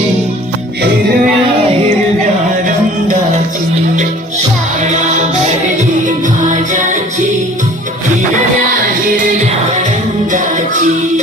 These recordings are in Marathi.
रंगाची, हिरव्या हिरव्या रंगाची. शाळा भरली भाज्याची, हिरव्या हिरव्या रंगाची.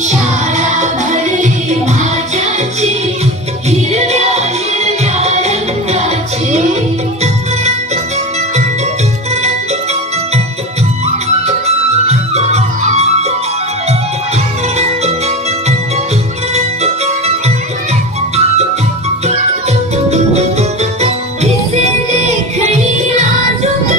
शाळा भरली भाज्याची,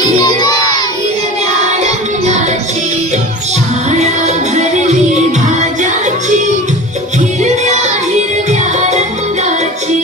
हिरव्या हिरव्या रंगाची. शाळा भरली भाज्याची, हिरव्या हिरव्या रंगाची.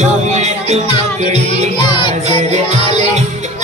टोमॅटो, काकडी, गाजर आले,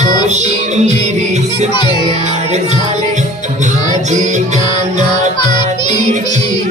कोशिंबिरी तयार झाले. भाजी कांदा पातीची,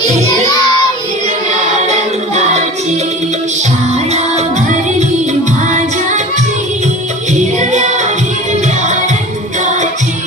हिरव्या हिरव्या रंगाची. शाळा भरली भाज्याची, हिरव्या हिरव्या रंगाची.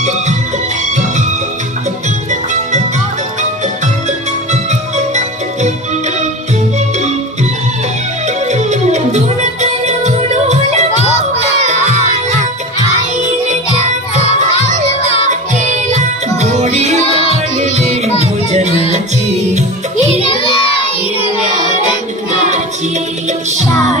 भोजनाची, हिरव्या हिरव्या रंगाची. शाळा